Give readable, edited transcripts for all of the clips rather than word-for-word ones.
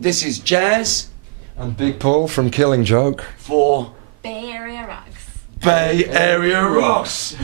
This is Jazz I'm Big Paul from Killing Joke. for Bay Area Rocks. Bay Area Rocks.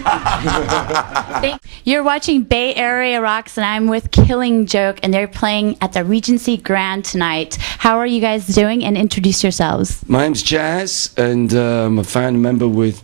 You're watching Bay Area Rocks, and I'm with Killing Joke, and they're playing at the Regency Grand tonight. How are you guys doing? And introduce yourselves. My name's Jazz, and I'm a founding member with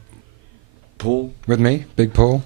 Paul. With me, Big Paul.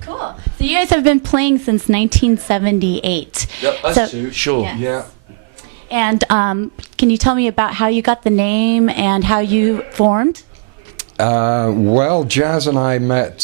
Cool. So you guys have been playing since 1978. Yep, that's true, sure. Yes. Yeah. And can you tell me about how you got the name and how you formed? Well, Jazz and I met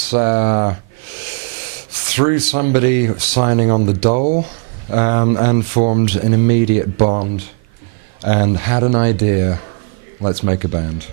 through somebody signing on the Dole and formed an immediate bond and had an idea. Let's make a band.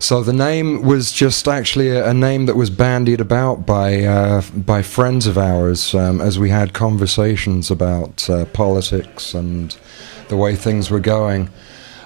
So the name was just actually a name that was bandied about by friends of ours as we had conversations about politics and the way things were going.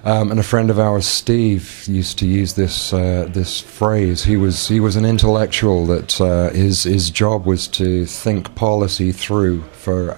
And a friend of ours, Steve, used to use this phrase. He was an intellectual that his job was to think policy through for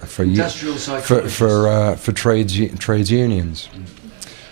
trades unions.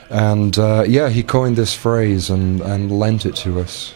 And he coined this phrase and lent it to us,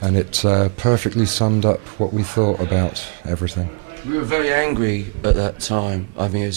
and it perfectly summed up what we thought about everything. We were very angry at that time. I mean,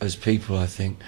as people, I think,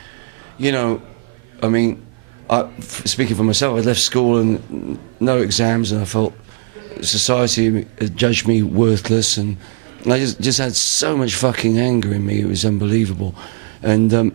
speaking for myself, I left school and no exams, and I felt society had judged me worthless, and I just had so much fucking anger in me. It was unbelievable. And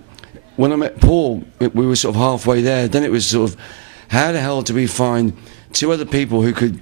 when I met Paul, we were sort of halfway there. Then it was sort of, how the hell do we find two other people who could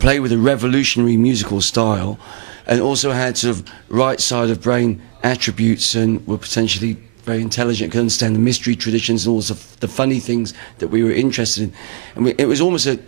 play with a revolutionary musical style and also had sort of right side of brain attributes and were potentially very intelligent, could understand the mystery traditions and all the funny things that we were interested in. And it was almost a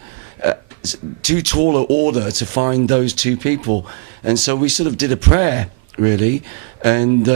too tall an order to find those two people. And so we sort of did a prayer, really, and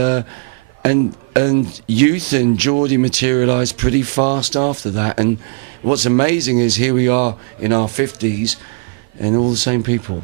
Youth and Geordie materialised pretty fast after that. And what's amazing is here we are in our 50s and all the same people.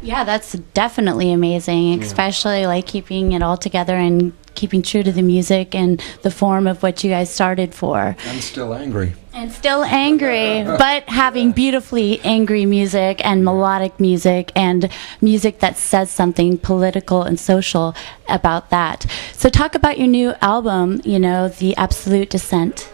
Yeah, that's definitely amazing, especially like keeping it all together and keeping true to the music and the form of what you guys started for. And still angry. And still angry, but having beautifully angry music and melodic music and music that says something political and social about that. So talk about your new album, The Absolute Descent.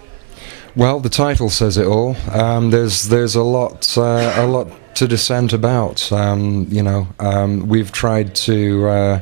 Well, the title says it all. There's a lot to dissent about. We've tried to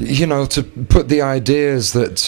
to put the ideas that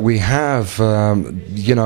we have,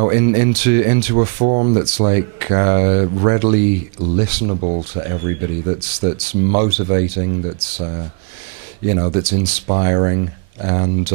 into a form that's like readily listenable to everybody. That's motivating. That's that's inspiring. And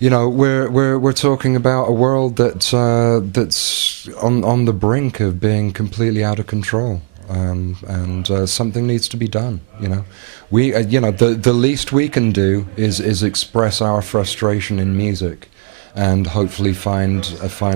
we're talking about a world that's on the brink of being completely out of control. And something needs to be done. We, the least we can do is express our frustration in music, and hopefully find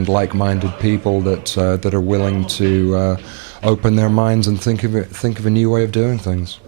like-minded people that are willing to open their minds and think of a new way of doing things.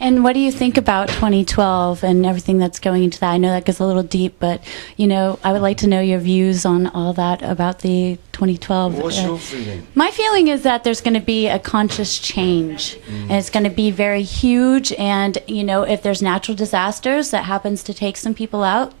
And what do you think about 2012 and everything that's going into that? I know that goes a little deep, but, I would like to know your views on all that about the 2012. What's your feeling? My feeling is that there's going to be a conscious change, and it's going to be very huge. And, if there's natural disasters that happens to take some people out,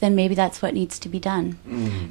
then maybe that's what needs to be done.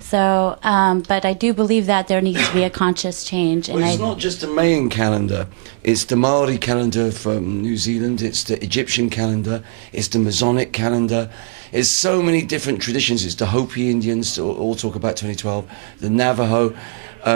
So, but I do believe that there needs to be a conscious change. And it's not just the Mayan calendar. It's the Maori calendar from New Zealand. It's the Egyptian calendar. It's the Masonic calendar. It's so many different traditions. It's the Hopi Indians, all talk about 2012, the Navajo.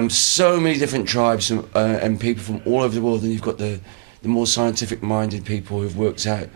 So many different tribes and people from all over the world. And you've got the more scientific-minded people who've worked out,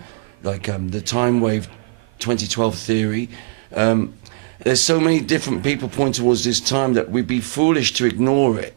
like the time wave 2012 theory. There's so many different people point towards this time that we'd be foolish to ignore it.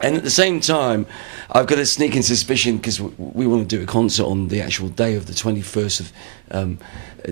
And at the same time, I've got a sneaking suspicion, because we want to do a concert on the actual day of the 21st of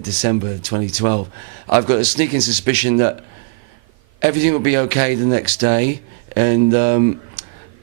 December 2012. I've got a sneaking suspicion that everything will be okay the next day, and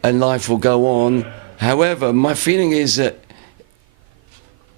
life will go on. However, my feeling is that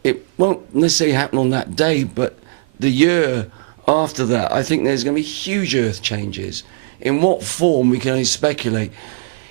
it won't necessarily happen on that day, but the year after that, I think there's going to be huge earth changes. In what form, we can only speculate.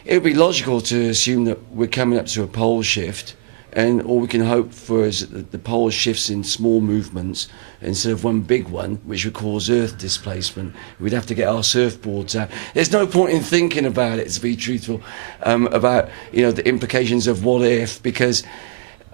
It would be logical to assume that we're coming up to a pole shift, and all we can hope for is that the pole shifts in small movements instead of one big one, which would cause earth displacement. We'd have to get our surfboards out. There's no point in thinking about it, to be truthful, about the implications of what if, because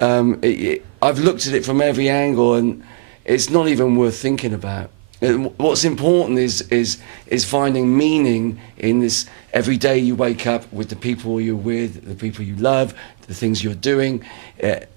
I've looked at it from every angle, and it's not even worth thinking about. And what's important is finding meaning in this. Every day you wake up with the people you're with, the people you love, the things you're doing.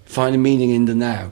Finding meaning in the now.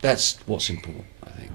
That's what's important, I think.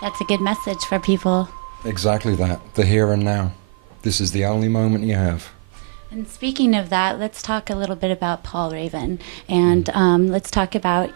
That's a good message for people. Exactly that. The here and now. This is the only moment you have. And speaking of that, let's talk a little bit about Paul Raven, and let's talk about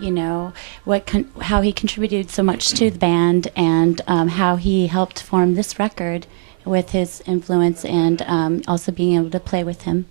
how he contributed so much to the band, and how he helped form this record with his influence, and also being able to play with him.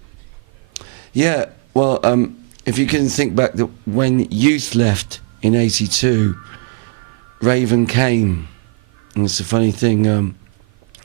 Yeah, well, if you can think back that when Youth left in '82, Raven came, and it's a funny thing.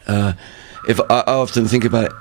If I often think about it.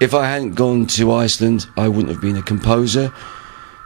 If I hadn't gone to Iceland, I wouldn't have been a composer.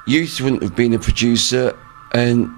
Youth wouldn't have been a producer, and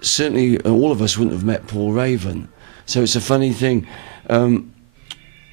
certainly all of us wouldn't have met Paul Raven. So it's a funny thing.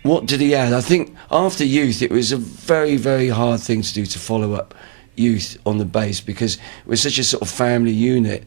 What did he add? I think after Youth, it was a very, very hard thing to do to follow up Youth on the bass, because we're such a sort of family unit,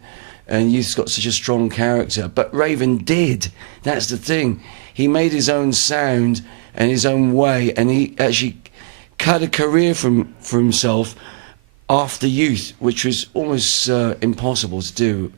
and Youth's got such a strong character. But Raven did. That's the thing. He made his own sound and his own way, and he actually cut a career for himself after Youth, which was almost impossible to do.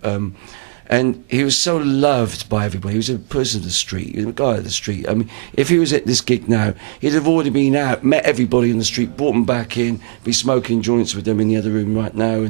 And he was so loved by everybody. He was a person of the street. He was a guy of the street. I mean, if he was at this gig now, he'd have already been out, met everybody on the street, brought them back in, be smoking joints with them in the other room right now.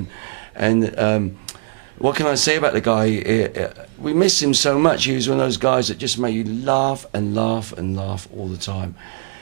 And what can I say about the guy? We miss him so much. He was one of those guys that just made you laugh and laugh and laugh all the time.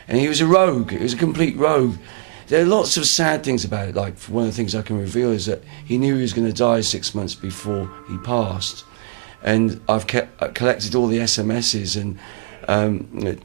And he was a rogue. He was a complete rogue. There are lots of sad things about it. Like, one of the things I can reveal is that he knew he was going to die 6 months before he passed. And I've collected all the SMSs and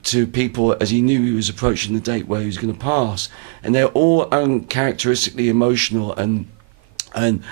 to people as he knew he was approaching the date where he was going to pass. And they're all uncharacteristically emotional and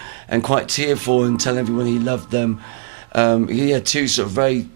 quite tearful, and telling everyone he loved them. He had two sort of very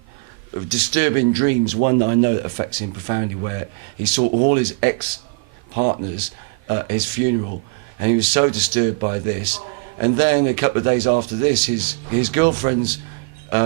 disturbing dreams. One that I know that affects him profoundly, where he saw all his ex-partners at his funeral, and he was so disturbed by this. And then a couple of days after this, his girlfriend's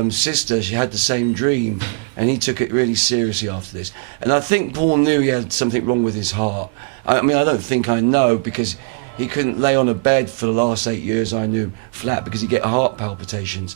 sister, she had the same dream, and he took it really seriously after this. And I think Paul knew he had something wrong with his heart. I mean, I don't think I know, because he couldn't lay on a bed for the last 8 years. I knew him flat, because he'd get heart palpitations.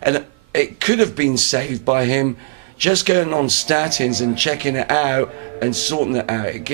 And it could have been saved by him just going on statins and checking it out and sorting it out.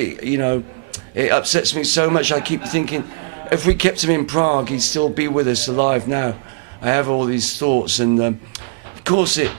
It upsets me so much. I keep thinking, if we kept him in Prague, he'd still be with us alive now. I have all these thoughts, and of course it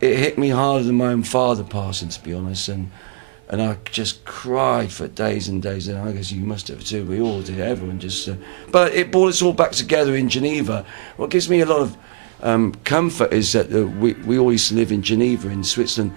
hit me harder than my own father passing, to be honest. And I just cried for days and days, and I guess you must have too. We all did, everyone just... but it brought us all back together in Geneva. What gives me a lot of comfort is that we all used to live in Geneva in Switzerland,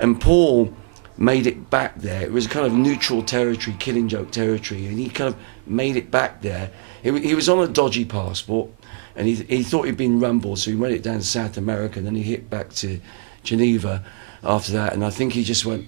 and Paul made it back there. It was a kind of neutral territory, Killing Joke territory, and he kind of made it back there. He was on a dodgy passport, and he thought he'd been rumbled, so he went it down to South America, and then he hit back to Geneva after that, and I think he just went...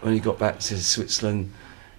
when he got back to Switzerland,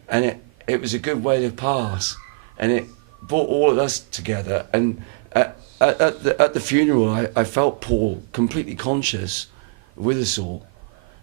and it was a good way to pass, and it brought all of us together. And at the funeral, I felt Paul completely conscious with us all.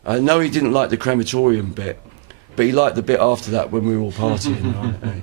I know he didn't like the crematorium bit, but he liked the bit after that when we were all partying. Right?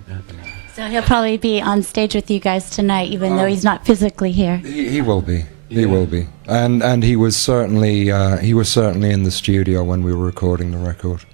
So he'll probably be on stage with you guys tonight, even though he's not physically here. He will be. He will be, and he was certainly in the studio when we were recording the record.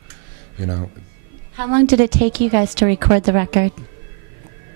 How long did it take you guys to record the record?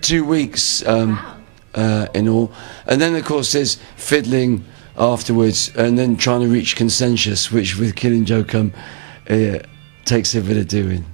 2 weeks in all, and then of course there's fiddling afterwards, and then trying to reach consensus, which with Killing Joke takes a bit of doing.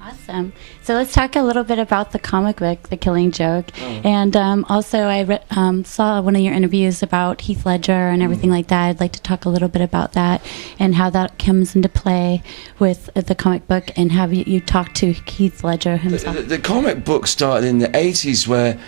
Awesome. Awesome. So let's talk a little bit about the comic book, The Killing Joke. And also I saw one of your interviews about Heath Ledger and everything like that. I'd like to talk a little bit about that and how that comes into play with the comic book and have you talk to Heath Ledger himself. The comic book started in the 80s where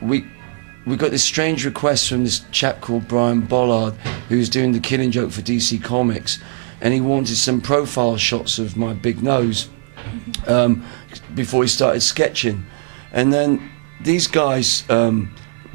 we got this strange request from this chap called Brian Bollard, who was doing The Killing Joke for DC Comics, and he wanted some profile shots of my big nose before he started sketching. And then these guys,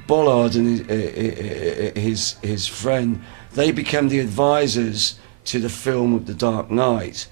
Bollard and his friend, they became the advisors to the film of The Dark Knight.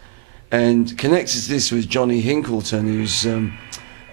And connected to this was Johnny Hinkleton, who's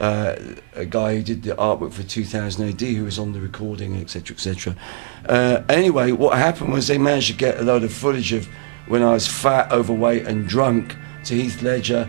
a guy who did the artwork for 2000 AD, who was on the recording, etc., etc. Anyway, what happened was they managed to get a load of footage of when I was fat, overweight, and drunk to Heath Ledger,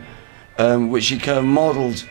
which he kind of modelled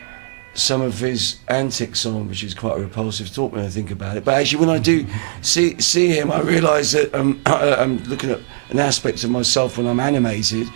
some of his antics on, which is quite a repulsive thought when I think about it. But actually, when I do see him, I realise that I'm looking at an aspect of myself when I'm animated,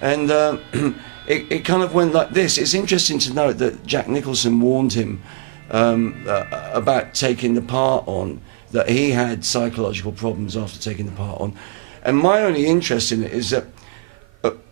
and it kind of went like this. It's interesting to note that Jack Nicholson warned him about taking the part on, that he had psychological problems after taking the part on. And my only interest in it is that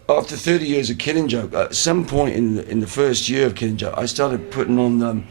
after 30 years of Killing Joke, at some point in the first year of Killing Joke, I started putting on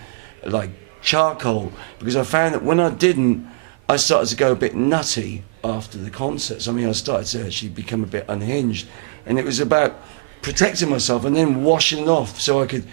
like charcoal, because I found that when I didn't, I started to go a bit nutty after the concerts. I mean, I started to actually become a bit unhinged, and it was about protecting myself and then washing it off so I could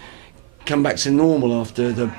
come back to normal after the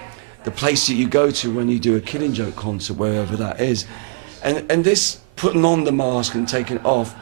place that you go to when you do a Killing Joke concert, wherever that is. And this putting on the mask and taking it off,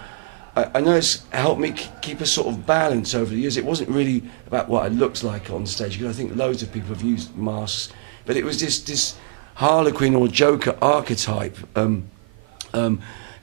I know it's helped me keep a sort of balance over the years. It wasn't really about what I looked like on stage, because I think loads of people have used masks, but it was this Harlequin or Joker archetype, and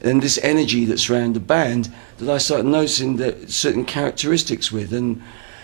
this energy that surrounded the band, that I started noticing that certain characteristics with, and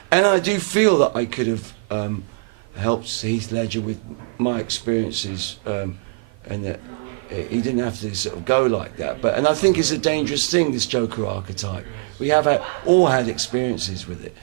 I do feel that I could have helped Heath Ledger with my experiences, and that he didn't have to sort of go like that. And I think it's a dangerous thing, this Joker archetype. We have all had experiences with it.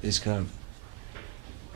This kind of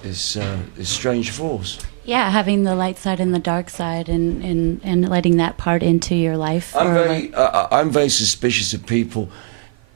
this strange force. Yeah, having the light side and the dark side, and letting that part into your life. I'm very suspicious of people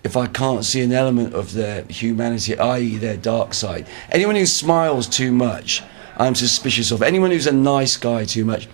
if I can't see an element of their humanity, i.e. their dark side. Anyone who smiles too much, I'm suspicious of. Anyone who's a nice guy too much,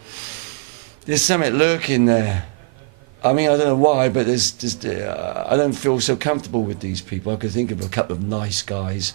there's something lurking there. I mean, I don't know why, but there's just I don't feel so comfortable with these people. I could think of a couple of nice guys,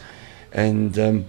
and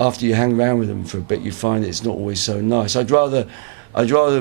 after you hang around with them for a bit, you find it's not always so nice. I'd rather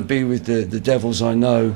be with the devils I know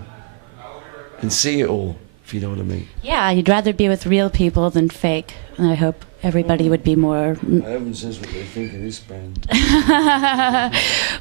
and see it all, if you know what I mean. Yeah, you'd rather be with real people than fake. And I hope everybody would be more... Everyone says what they think of this band.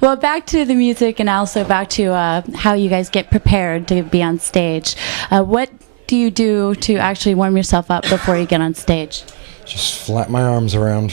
Well, back to the music, and also back to how you guys get prepared to be on stage. What do you do to actually warm yourself up before you get on stage? Just flap my arms around.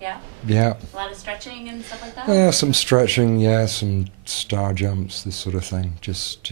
Yeah? Yeah. A lot of stretching and stuff like that? Some stretching, yeah, some star jumps, this sort of thing. Just,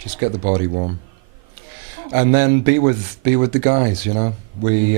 just get the body warm. And then be with the guys, We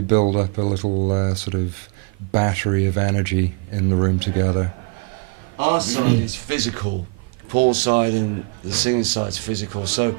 build up a little sort of battery of energy in the room together. Our side is physical. Paul's side and the singing side's physical. So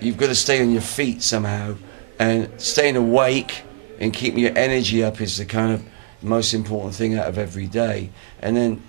you've got to stay on your feet somehow, and staying awake and keeping your energy up is the kind of most important thing out of every day. And then,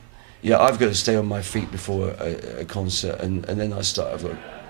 I've got to stay on my feet before a concert, and then I start.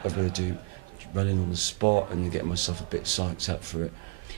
I've got to do running on the spot and getting myself a bit psyched up for it.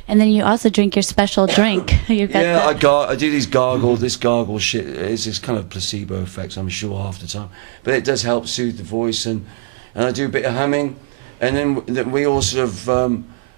And then you also drink your special drink. I do this gargle shit. It's this kind of placebo effect, I'm sure, half the time. But it does help soothe the voice, and I do a bit of humming, and then we all sort of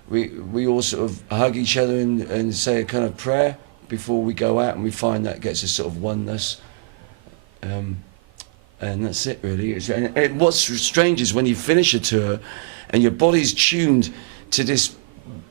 we all sort of hug each other and say a kind of prayer before we go out, and we find that gets a sort of oneness. And that's it, really. What's strange is when you finish a tour and your body's tuned to this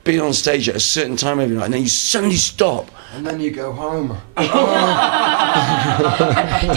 being on stage at a certain time every night, and then you suddenly stop. And then you go home. Do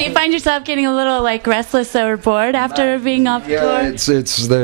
you find yourself getting a little like restless or bored after being off tour? Yeah,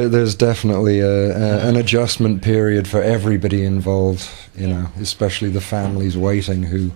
there's definitely an adjustment period for everybody involved, you know, especially the families waiting who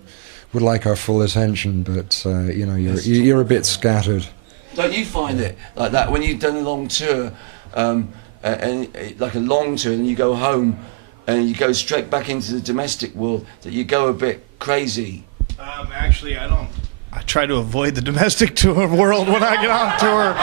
would like our full attention, but you know, you're a bit scattered. Don't you find it like that when you've done a long tour, and like a long tour, and you go home and you go straight back into the domestic world, that you go a bit crazy? Actually, I try to avoid the domestic tour world when I get on tour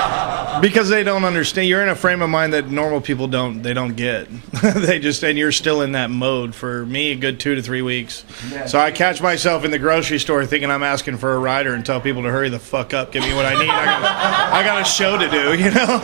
because they don't understand. You're in a frame of mind that normal people don't get. And you're still in that mode. For me, a good 2 to 3 weeks. Yeah. So I catch myself in the grocery store thinking I'm asking for a rider and tell people to hurry the fuck up, give me what I need. I got a show to do, you know?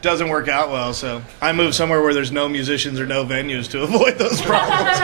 Doesn't work out well, so I move somewhere where there's no musicians or no venues to avoid those problems.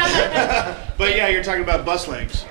But yeah, you're talking about bus lengths.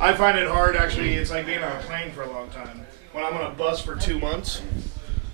I find it hard, actually. It's like being on a plane for a long time. When I'm on a bus for 2 months,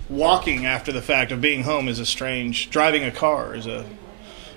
walking after the fact of being home is a strange. Driving a car is a.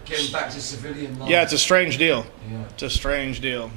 Getting back to civilian life. Yeah, it's a strange deal. Yeah. It's a strange deal.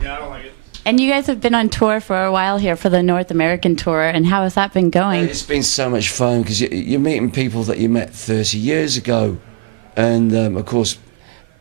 Yeah, I don't like it. And you guys have been on tour for a while here for the North American tour, and how has that been going? It's been so much fun because you're meeting people that you met 30 years ago, and of course,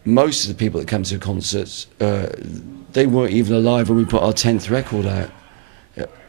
most of the people that come to concerts, they weren't even alive when we put our 10th record out.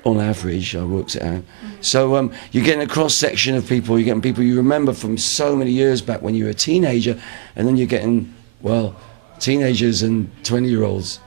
On average, I worked it out. So you're getting a cross-section of people. You're getting people you remember from so many years back when you were a teenager, and then you're getting, well, teenagers and 20-year-olds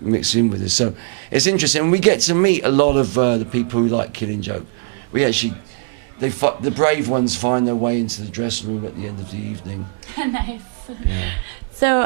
mixed in with us. So it's interesting. And we get to meet a lot of the people who like Killing Joke. We actually, the brave ones find their way into the dressing room at the end of the evening. Nice. Yeah. So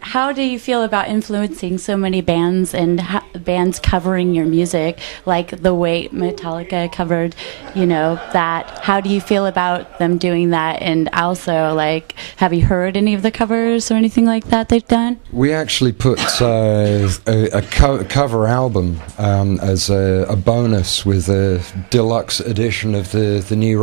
how do you feel about influencing so many bands and bands covering your music, like The Weight, Metallica covered, you know, that? How do you feel about them doing that? And also, like, have you heard any of the covers or anything like that they've done? We actually put a cover album as a bonus with a deluxe edition of the new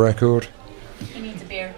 record. He needs a beer.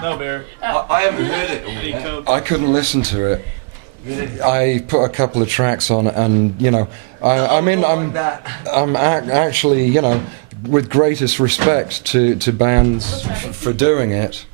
No beer. I haven't heard it all. I couldn't listen to it. I put a couple of tracks on, and you know, I'm actually, you know, with greatest respect to bands for doing it.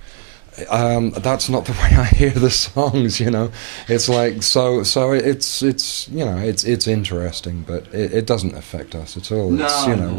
That's not the way I hear the songs, you know. It's like so it's you know, it's interesting, but it doesn't affect us at all. It's, you know,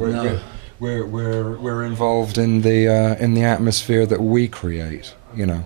we're involved in the atmosphere that we create, you know,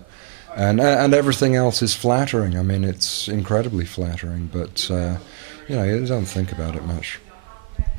and everything else is flattering. I mean, it's incredibly flattering, but you know, you don't think about it much.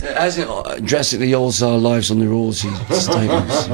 As it drastically alters our lives on the royalty statements.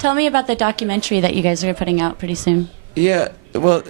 Tell me about the documentary that you guys are putting out pretty soon. Yeah, well,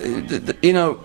you know,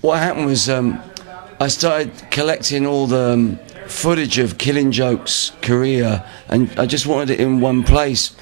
what happened was I started collecting all the footage of Killing Joke's career, and I just wanted it in one place.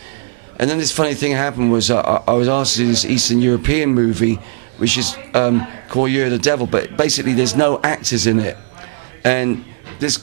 And then this funny thing happened was I was asked to do this Eastern European movie, which is called Year of the Devil, but basically there's no actors in it. And this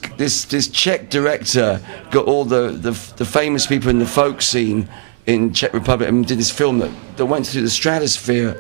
Czech director got all the famous people in the folk scene in Czech Republic and did this film that went through the stratosphere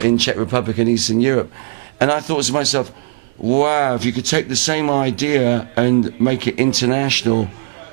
in Czech Republic and Eastern Europe. And I thought to myself, wow, if you could take the same idea and make it international.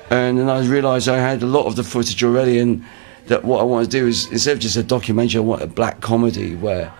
And then I realised I had a lot of the footage already, and that what I want to do is, instead of just a documentary, I want a black comedy where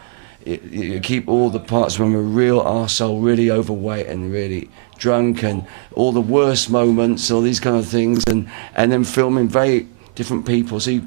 you keep all the parts from a real arsehole, really overweight and really drunk, and all the worst moments, all these kind of things, and then filming very different people. So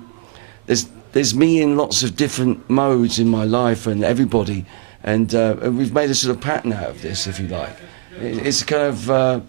there's me in lots of different modes in my life, and everybody. And we've made a sort of pattern out of this, if you like. It's kind of, how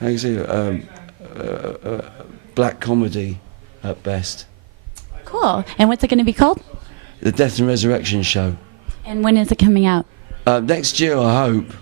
do you say, black comedy at best. Cool. And what's it going to be called? The Death and Resurrection Show. And when is it coming out? Next year, I hope.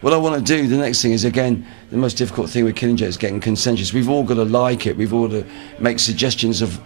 What I want to do, the next thing is, again, the most difficult thing with Killing Joke is getting consensus. We've all got to like it. We've all got to make suggestions of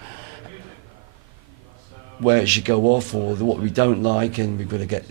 where it should go off, or what we don't like, and we've got to get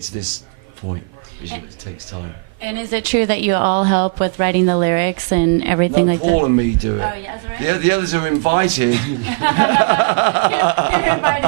to this point, which it takes time. And is it true that you all help with writing the lyrics and everything like that? Paul and me do it. Oh, yeah, that's right. The others are invited. You're invited,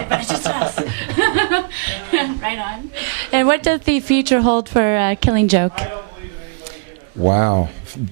but it's just us. Right on. And what does the future hold for Killing Joke? Wow,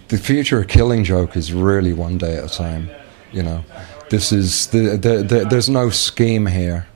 the future of Killing Joke is really one day at a time. You know, this is there's no scheme here.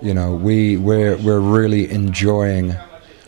You know, we're really enjoying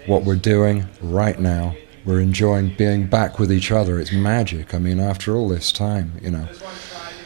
what we're doing right now. We're enjoying being back with each other. It's magic. I mean, after all this time, you know.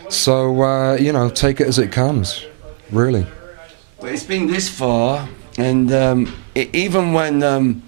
So you know, take it as it comes. Really. But it's been this far, and even when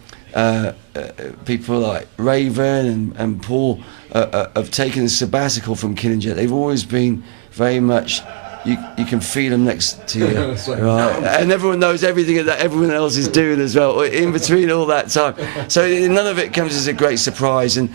people like Raven and Paul have taken a sabbatical from Killing Joke, they've always been very much. You can feel them next to you, right? And everyone knows everything that everyone else is doing as well, in between all that time. So none of it comes as a great surprise. And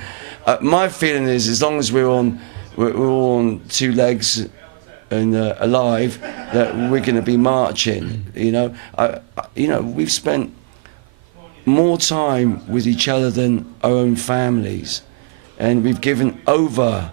my feeling is, as long as we're all on two legs and alive, that we're going to be marching. You know, we've spent more time with each other than our own families, and we've given over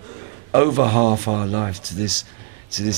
half our life to this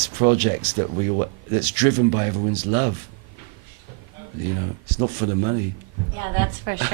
project that's driven by everyone's love. You know, it's not for the money. Yeah, that's for sure.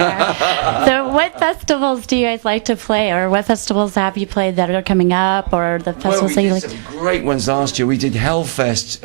So what festivals do you guys like to play, or what festivals have you played that are coming up, or the festivals that you like? We did some great ones last year. We did Hellfest,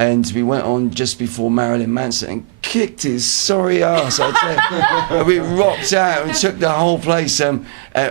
and we went on just before Marilyn Manson and kicked his sorry ass, I'd say. And we rocked out and took the whole place.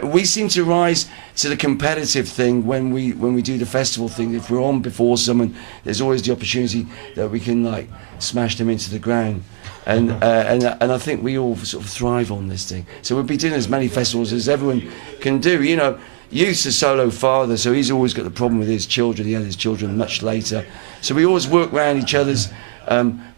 We seem to rise to the competitive thing when we do the festival thing. If we're on before someone, there's always the opportunity that we can like smash them into the ground. And I think we all sort of thrive on this thing. So we'll be doing as many festivals as everyone can do. You know, Youth's a solo father, so he's always got the problem with his children. He had his children much later. So we always work around each other's,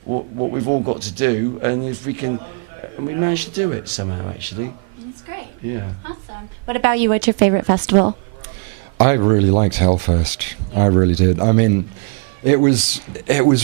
what we've all got to do, and if we can, and we managed to do it somehow, actually. That's great. Yeah. Awesome. What about you? What's your favorite festival? I really liked Hellfest. I really did. I mean, it was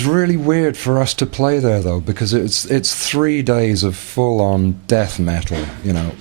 really weird for us to play there though, because it's 3 days of full-on death metal. You know,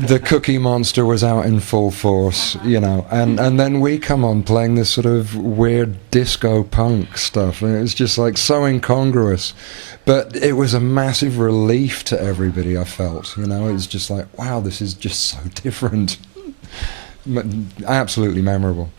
the Cookie Monster was out in full force. You know, and then we come on playing this sort of weird disco punk stuff, and it was just like so incongruous. But it was a massive relief to everybody. I felt, you know, it was just like, wow, this is just so different. Absolutely memorable.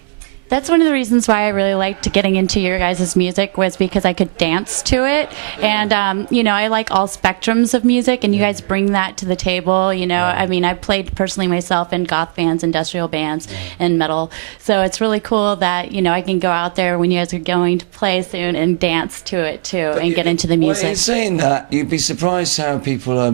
That's one of the reasons why I really liked getting into your guys' music, was because I could dance to it. And, you know, I like all spectrums of music, and you guys bring that to the table. You know, I mean, I played personally myself in goth bands, industrial bands, and metal. So it's really cool that, you know, I can go out there when you guys are going to play soon and dance to it, too, and get into the music. Well, in saying that, you'd be surprised how people are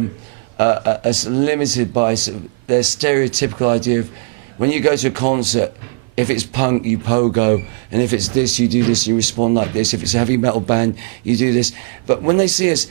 limited by their stereotypical idea of when you go to a concert. If it's punk, you pogo, and if it's this, you do this, you respond like this. If it's a heavy metal band, you do this. But when they see us,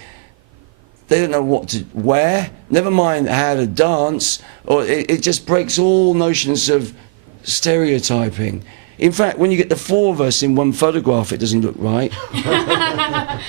they don't know what to wear, never mind how to dance, or it just breaks all notions of stereotyping. In fact, when you get the four of us in one photograph, it doesn't look right.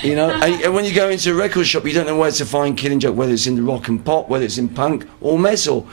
You know, and when you go into a record shop, you don't know where to find Killing Joke, whether it's in the rock and pop, whether it's in punk or metal.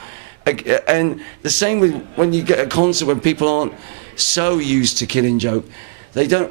And the same with when you get a concert when people aren't so used to Killing Joke, they don't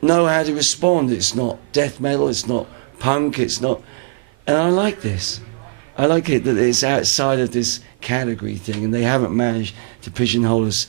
know how to respond. It's not death metal, it's not punk, it's not. And I like this. I like it that it's outside of this category thing, and they haven't managed to pigeonhole us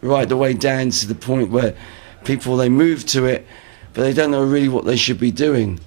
right the way down to the point where people, they move to it, but they don't know really what they should be doing.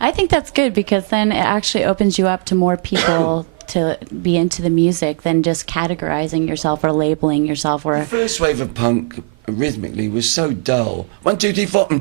I think that's good, because then it actually opens you up to more people to be into the music than just categorizing yourself or labeling yourself. Or the first wave of punk rhythmically was so dull. 1, 2, 3, 4. I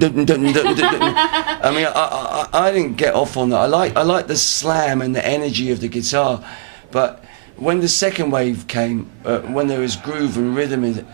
mean, I didn't get off on that. I like the slam and the energy of the guitar, but when the second wave came, when there was groove and rhythm in it,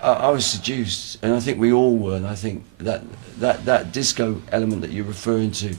I was seduced, and I think we all were. And I think that disco element that you're referring to,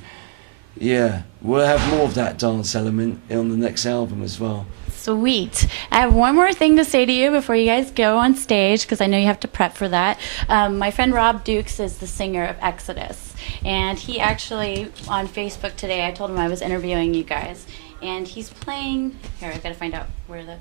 yeah, we'll have more of that dance element on the next album as well. Sweet. I have one more thing to say to you before you guys go on stage, because I know you have to prep for that. My friend Rob Dukes is the singer of Exodus, and he actually, on Facebook today, I told him I was interviewing you guys, and he's playing, here, I've got to find out where the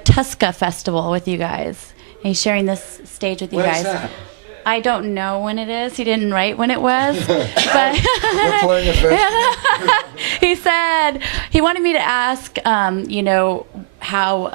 Tuska Festival with you guys. And he's sharing this stage with you Where's guys. That? I don't know when it is. He didn't write when it was. But We're playing a festival. He said he wanted me to ask, how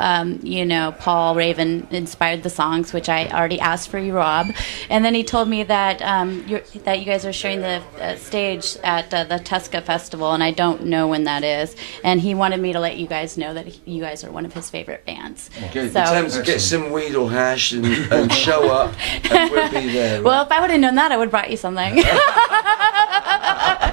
Paul Raven inspired the songs, which I already asked for you, Rob, and then he told me that that you guys are sharing the stage at the Tuska Festival, and I don't know when that is, and he wanted me to let you guys know that you guys are one of his favorite bands. Good. So, Tell him to get some weed or hash and show up, and we'll be there. Right? well, if I would have known that, I would have brought you something.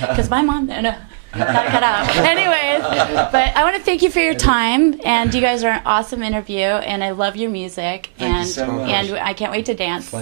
Because my mom, no. Cut out. Anyways, but I want to thank you for your time, and you guys are an awesome interview, and I love your music, Thank you so much. and I can't wait to dance.